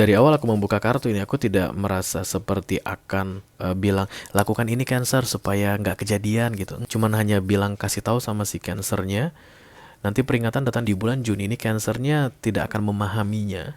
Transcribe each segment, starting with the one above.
Dari awal aku membuka kartu ini, aku tidak merasa seperti akan bilang lakukan ini Cancer supaya nggak kejadian gitu. Cuman hanya bilang kasih tahu sama si Cancernya, nanti peringatan datang di bulan Juni ini Cancernya tidak akan memahaminya.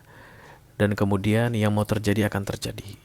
Dan kemudian yang mau terjadi akan terjadi.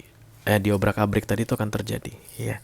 Diobrak-abrik tadi itu akan terjadi. Ya.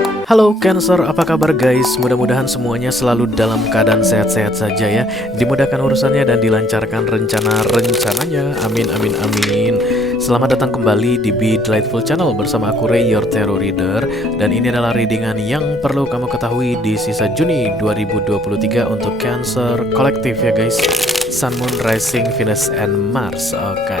Halo Cancer, apa kabar guys? Mudah-mudahan semuanya selalu dalam keadaan sehat-sehat saja ya. Dimudahkan urusannya dan dilancarkan rencana-rencananya. Amin, amin, amin. Selamat datang kembali di Be Delightful Channel bersama aku Ray, your tarot reader. Dan ini adalah readingan yang perlu kamu ketahui di sisa Juni 2023 untuk Cancer kolektif ya guys. Sun, Moon, Rising, Venus, and Mars. Oke.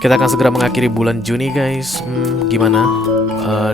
Kita akan segera mengakhiri bulan Juni guys. Gimana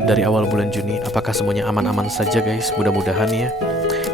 dari awal bulan Juni? Apakah semuanya aman-aman saja guys? Mudah-mudahan ya.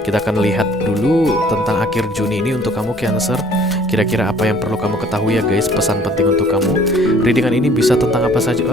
Kita akan lihat dulu tentang akhir Juni ini untuk kamu Cancer. Kira-kira apa yang perlu kamu ketahui ya guys? Pesan penting untuk kamu. Readingan ini bisa tentang apa saja?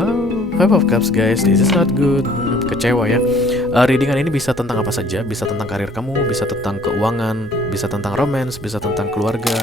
Five of Cups guys, this is not good. Kecewa ya. Readingan ini bisa tentang apa saja? Bisa tentang karir kamu, bisa tentang keuangan, bisa tentang romance, bisa tentang keluarga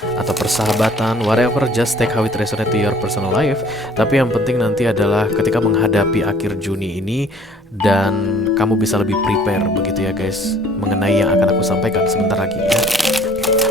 atau persahabatan, whatever, just take how it resonate to your personal life. Tapi yang penting nanti adalah ketika menghadapi akhir Juni ini dan kamu bisa lebih prepare begitu ya guys, mengenai yang akan aku sampaikan sebentar lagi ya.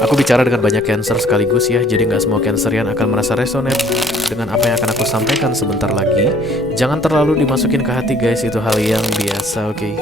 Aku bicara dengan banyak Cancer sekaligus ya, jadi nggak semua Cancerian akan merasa resonate dengan apa yang akan aku sampaikan sebentar lagi. Jangan terlalu dimasukin ke hati guys, itu hal yang biasa, oke?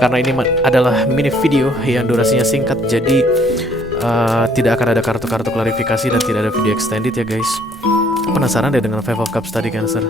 Karena ini adalah mini video yang durasinya singkat, jadi tidak akan ada kartu-kartu klarifikasi dan tidak ada video extended ya guys. Penasaran deh dengan Five of Cups tadi Cancer?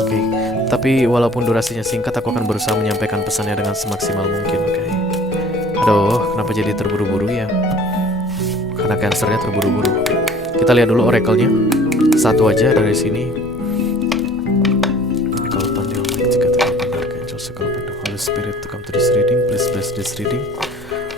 Oke. Tapi walaupun durasinya singkat, aku akan berusaha menyampaikan pesannya dengan semaksimal mungkin, oke? Aduh, kenapa jadi terburu-buru ya? Karena Cancernya terburu-buru. Kita lihat dulu oracle-nya. Satu aja dari sini. Kalau pandai jika terdapat Archangel, kalau pandai Holy Spirit to come to this reading, please bless this reading.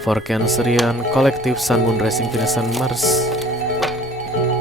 For Cancerian kolektif Sun, Moon, Rising, Venus, and Mars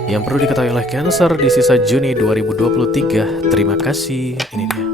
yang perlu diketahui oleh Cancer di sisa Juni 2023. Terima kasih. Ini dia.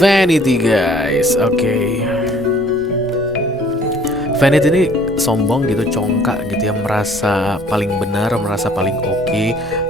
Vanity guys. Oke. Vanity ini sombong gitu, congkak gitu ya, merasa paling benar, merasa paling oke,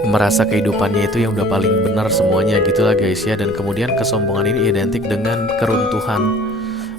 merasa kehidupannya itu yang udah paling benar semuanya gitulah guys ya. Dan kemudian kesombongan ini identik dengan keruntuhan.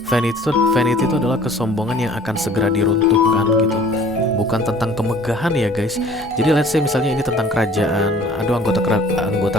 Vanity itu adalah kesombongan yang akan segera diruntuhkan gitu, bukan tentang kemegahan ya guys. Jadi let's say misalnya ini tentang kerajaan. Aduh, anggota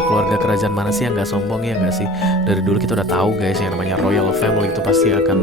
keluarga kerajaan mana sih yang gak sombong ya gak sih? Dari dulu kita udah tahu guys, yang namanya royal family itu pasti akan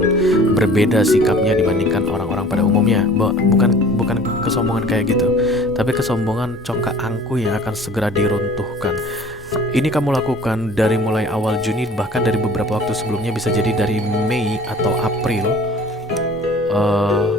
berbeda sikapnya dibandingkan orang-orang pada umumnya. Bukan kesombongan kayak gitu, tapi kesombongan congkak angkuh yang akan segera diruntuhkan. Ini kamu lakukan dari mulai awal Juni, bahkan dari beberapa waktu sebelumnya, bisa jadi dari Mei atau April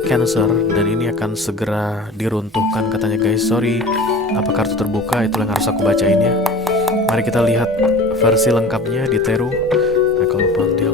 Cancer, dan ini akan segera diruntuhkan katanya guys. Sorry, apa kartu terbuka itu yang harus aku bacain ya. Mari kita lihat versi lengkapnya di tarot. Kalau pandai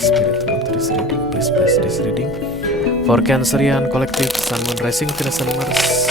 Spirit to come to this reading, please bless this reading. For Cancerian kolektif Sun, Moon, Rising, Venus, and Mars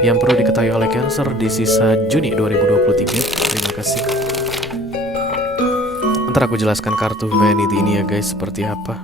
yang perlu diketahui oleh Cancer di sisa Juni 2023. Terima kasih. Ntar aku jelaskan kartu Vanity ini ya guys seperti apa.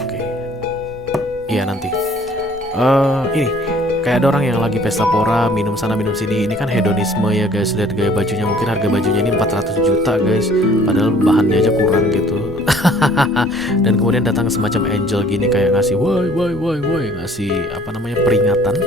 Oke. Iya nanti. Ini kayak ada orang yang lagi pesta pora, minum sana minum sini. Ini kan hedonisme ya guys. Lihat gaya bajunya, mungkin harga bajunya ini 400 juta guys, padahal bahannya aja kurang gitu. Dan kemudian datang semacam angel gini kayak ngasih woi, ngasih apa namanya, peringatan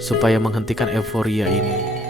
supaya menghentikan euforia ini.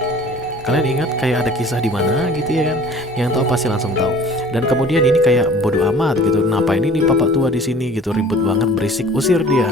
Kalian ingat kayak ada kisah di mana gitu ya kan? Yang tahu pasti langsung tahu. Dan kemudian ini kayak bodoh amat gitu. Ngapain ini bapak tua di sini gitu, ribut banget, berisik, usir dia.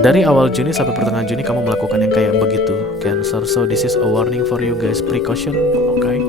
Dari awal Juni sampai pertengahan Juni kamu melakukan yang kayak begitu Cancer. So this is a warning for you guys, precaution, okay?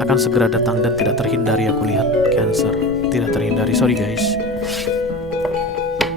Akan segera datang dan tidak terhindari, aku lihat Cancer. Tidak terhindari, sorry guys.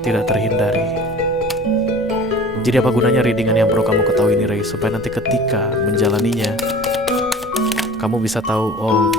Tidak terhindari. Jadi apa gunanya readingan yang perlu kamu ketahui ini Ray? Supaya nanti ketika menjalaninya kamu bisa tahu, oh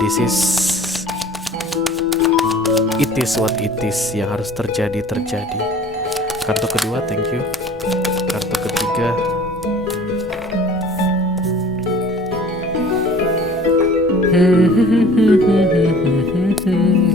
it is what it is, yang harus terjadi. Kartu kedua, thank you. Kartu ketiga,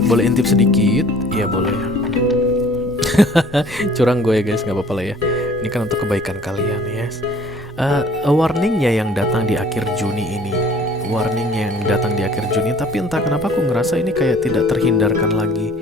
boleh intip sedikit? Iya boleh. Curang gue ya guys, nggak apa-apa lah ya. Ini kan untuk kebaikan kalian ya. Yes. Warningnya yang datang di akhir Juni ini. Tapi entah kenapa aku ngerasa ini kayak tidak terhindarkan lagi.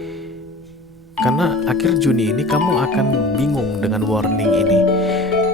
Karena akhir Juni ini kamu akan bingung dengan warning ini.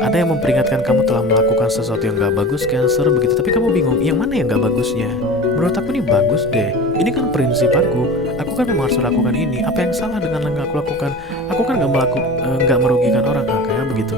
Ada yang memperingatkan kamu telah melakukan sesuatu yang gak bagus, Cancer, begitu. Tapi kamu bingung, yang mana yang gak bagusnya? Menurut aku ini bagus deh. Ini kan prinsip aku. Aku kan memang harus lakukan ini. Apa yang salah dengan yang aku lakukan? Aku kan gak merugikan orang, kayak begitu.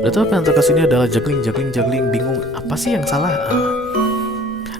Dan tuh apa yang terkesini adalah juggling, bingung. Apa sih yang salah?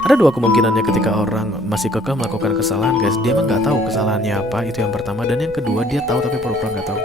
Ada dua kemungkinannya ketika orang masih kekeh melakukan kesalahan, guys. Dia emang gak tahu kesalahannya apa, itu yang pertama. Dan yang kedua, dia tahu tapi pura-pura gak tahu.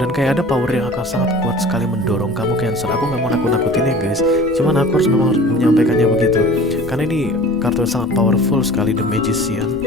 Dan kayak ada power yang akan sangat kuat sekali mendorong kamu, Cancer. Aku gak mau nakut-nakutin ya guys, cuman aku harus memang menyampaikannya begitu. Karena ini kartu yang sangat powerful sekali, The Magician,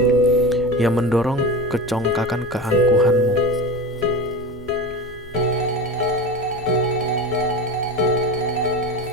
yang mendorong kecongkakan keangkuhanmu.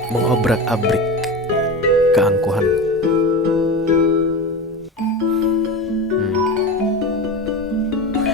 Mengobrak-abrik keangkuhanmu.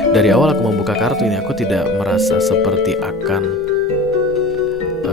Dari awal aku membuka kartu ini, aku tidak merasa seperti akan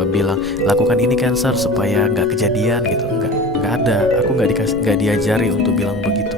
bilang lakukan ini Cancer supaya nggak kejadian gitu. Nggak ada. Aku nggak diajari untuk bilang begitu.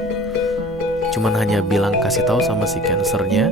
Cuman hanya bilang, kasih tahu sama si Cancernya,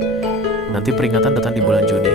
nanti peringatan datang di bulan Juni.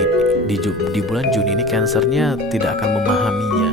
Di bulan Juni ini Cancernya tidak akan memahaminya,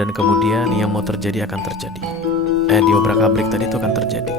dan kemudian yang mau terjadi akan terjadi. Diobrak-abrik tadi itu akan terjadi.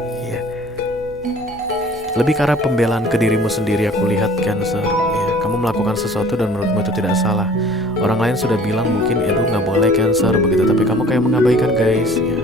Lebih ke arah pembelaan ke dirimu sendiri aku lihat, Cancer. Ya, kamu melakukan sesuatu dan menurutmu itu tidak salah. Orang lain sudah bilang mungkin itu nggak boleh, Cancer, begitu. Tapi kamu kayak mengabaikan, guys. Ya,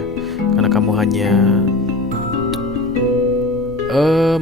karena kamu hanya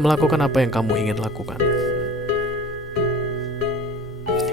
melakukan apa yang kamu ingin lakukan.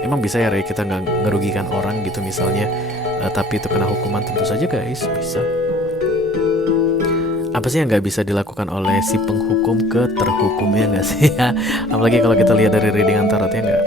Emang bisa ya, Ray, kita nggak ngerugikan orang gitu misalnya. Tapi itu kena hukuman, tentu saja, guys, bisa. Apa sih yang nggak bisa dilakukan oleh si penghukum ke terhukumnya, nggak sih ya? Apalagi kalau kita lihat dari readingan tarotnya, nggak.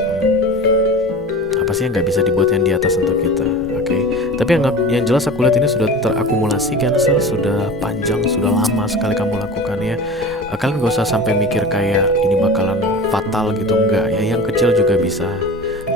Apa sih yang nggak bisa dibuat yang di atas untuk kita? Oke. Tapi yang jelas aku lihat ini sudah terakumulasi, Cancer, sudah panjang, sudah lama sekali kamu lakukan ya. Kalian gak usah sampai mikir kayak ini bakalan fatal gitu, enggak ya. Yang kecil juga bisa.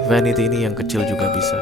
Vanity ini yang kecil juga bisa.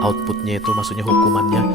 Outputnya itu maksudnya hukumannya.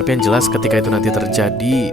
Tapi yang jelas ketika itu nanti terjadi,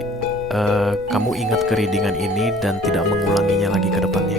kamu ingat kereadingan ini dan tidak mengulanginya lagi ke depannya.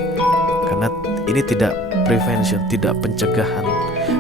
Karena ini tidak prevention, tidak pencegahan,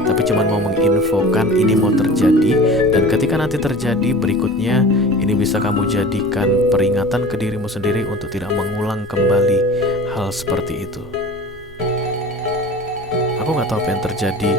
tapi cuma mau menginfokan ini mau terjadi. Dan ketika nanti terjadi berikutnya, ini bisa kamu jadikan peringatan ke dirimu sendiri untuk tidak mengulang kembali hal seperti itu. Aku gak tahu apa yang terjadi.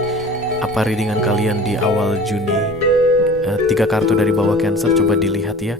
Apa readingan kalian di awal Juni? 3 kartu dari bawah, Cancer, coba dilihat ya.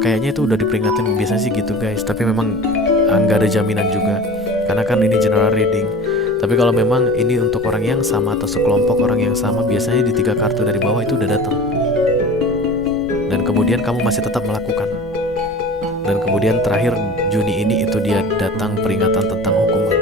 Kayaknya itu udah diperingatin, biasanya sih gitu, guys. Tapi memang nggak ada jaminan juga, karena kan ini general reading. Tapi kalau memang ini untuk orang yang sama atau sekelompok orang yang sama, biasanya di 3 kartu dari bawah itu udah datang. Dan kemudian kamu masih tetap melakukan. Dan kemudian terakhir Juni ini itu dia datang peringatan tentang hukuman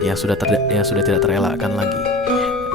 yang sudah tidak terelakkan lagi.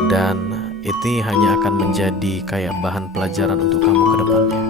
Dan ini hanya akan menjadi kayak bahan pelajaran untuk kamu ke depannya.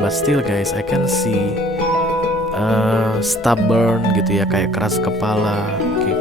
But still, guys, I can see stubborn gitu ya, kayak keras kepala. Okay.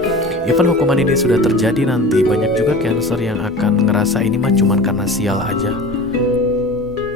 Even hukuman ini sudah terjadi nanti, banyak juga Cancer yang akan ngerasa ini mah cuman karena sial aja.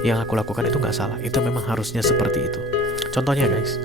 Yang aku lakukan itu gak salah, itu memang harusnya seperti itu. Contohnya, guys,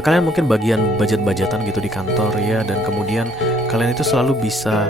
kalian mungkin bagian budget-budgetan gitu di kantor ya, dan kemudian kalian itu selalu bisa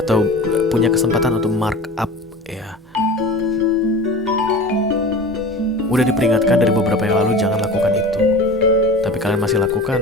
atau punya kesempatan untuk markup ya. Udah diperingatkan dari beberapa yang lalu jangan lakukan itu, tapi kalian masih lakukan.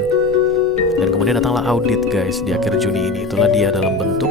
Dan kemudian datanglah audit, guys, di akhir Juni ini. Itulah dia dalam bentuk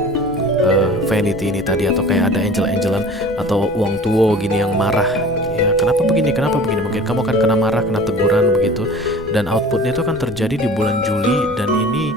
vanity ini tadi, atau kayak ada angel-angelan atau uang tuo gini yang marah. Ya, kenapa begini? Mungkin kamu akan kena marah, kena teguran begitu. Dan outputnya itu akan terjadi di bulan Juli. Dan ini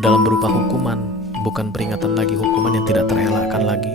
dalam berupa hukuman, bukan peringatan lagi, hukuman yang tidak terelakkan lagi.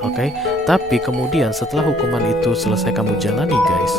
Oke, tapi kemudian setelah hukuman itu selesai kamu jalani guys,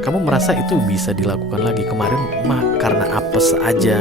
kamu merasa itu bisa dilakukan lagi. Kemarin mah karena apes aja.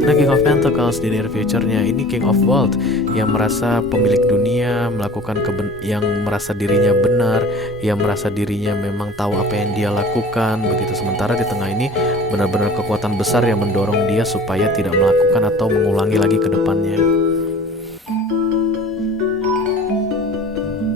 Nah, King of Pentacles di near future-nya ini King of World yang merasa pemilik dunia, melakukan yang merasa dirinya benar, yang merasa dirinya memang tahu apa yang dia lakukan begitu. Sementara di tengah ini benar-benar kekuatan besar yang mendorong dia supaya tidak melakukan atau mengulangi lagi ke depannya.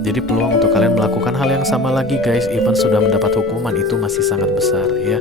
Jadi peluang untuk kalian melakukan hal yang sama lagi guys, even sudah mendapat hukuman, itu masih sangat besar ya.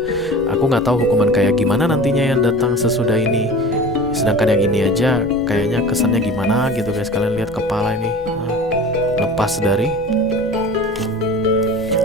Aku nggak tahu hukuman kayak gimana nantinya yang datang sesudah ini. Sedangkan yang ini aja kayaknya kesannya gimana gitu guys. Kalian lihat kepala ini, lepas dari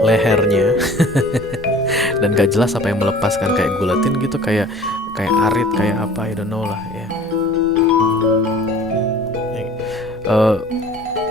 lehernya dan gak jelas apa yang melepaskan, kayak gulatin gitu, kayak arit, kayak apa, I don't know lah ya.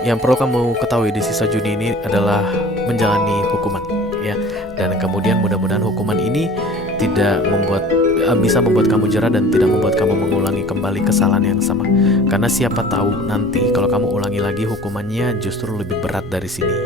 Yang perlu kamu ketahui di sisa Juni ini adalah menjalani hukuman ya, dan kemudian mudah-mudahan hukuman ini tidak bisa membuat kamu jera dan tidak membuat kamu mengulangi kembali kesalahan yang sama, karena siapa tahu nanti kalau kamu ulangi lagi hukumannya justru lebih berat dari sini.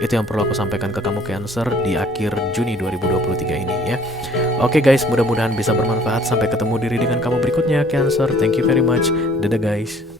Itu yang perlu aku sampaikan ke kamu Cancer di akhir Juni 2023 ini ya. Oke guys, mudah-mudahan bisa bermanfaat. Sampai ketemu di readingan kamu berikutnya Cancer. Thank you very much. Dadah guys.